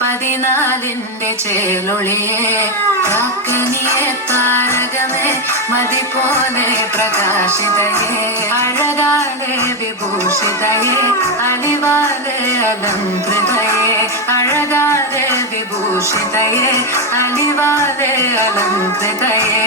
14ന്റെ ചേലൊളിയെ കാക്കനിയെ താരകമേ മതി പോലെ പ്രകാശിതയെ അഴകാലെ വിഭൂഷിതയെ അലിവാലെ അലങ്കൃതയെ അഴകാലെ വിഭൂഷിതയെ അലിവാലെ അലങ്കൃതയെ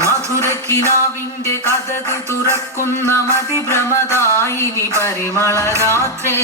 മധുരക്കിനാവിന്റെ കഥക് തുറക്കുന്ന മതിഭ്രമദായിനി പരിമളരാത്രേ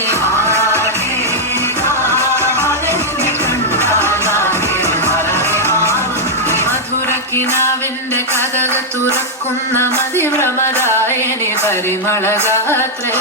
കിനാവിന്റെ കഥക തുറക്കുന്ന മതിഭ്രമരായനി പരിമളഗാത്രേ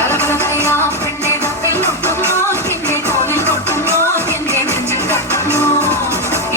കലകലയാം പെണ്ണെ തപ്പിൽ കൊട്ടുന്നു എന്റെ കോലിൽ കൊട്ടുന്നു എന്റെ നെഞ്ചിൽ തട്ടുന്നു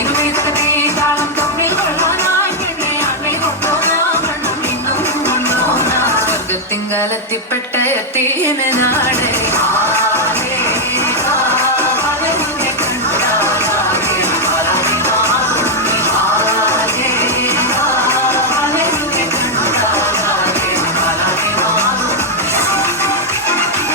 ഇരുവേദനേ താളം തമ്മിൽ കൊള്ളാനായി പെണ്ണെ അണ്ണെ കൊണ്ടോനാ കണ്ണും ഇന്നും കൊണ്ടോനാ സ്വർഗത്തിങ്കലെത്തിപ്പെട്ട എത്തീന നാടേ